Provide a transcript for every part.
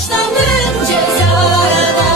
już tam będzie zarada,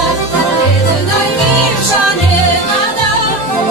kiedy najmilsza nie nada.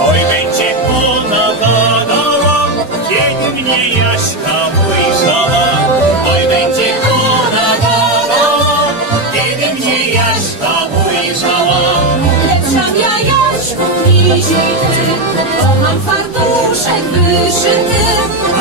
Oj, będzie ona gadała, kiedy mnie Jaśka ujrzała. Oj, będzie ona gadała, kiedy mnie Jaśka ujrzała. Lepszam ja, Jaśku, niż i ty, bo mam fartuszek wyszyty.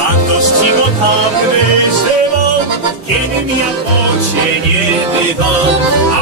A ktoś ci go tak wyżywał, kiedy ja po cię nie bywał.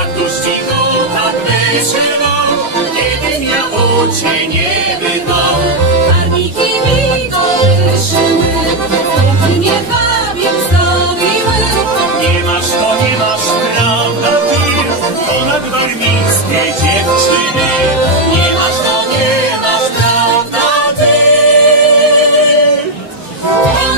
A któż ci go tak wyżywał, kiedy ja po cię nie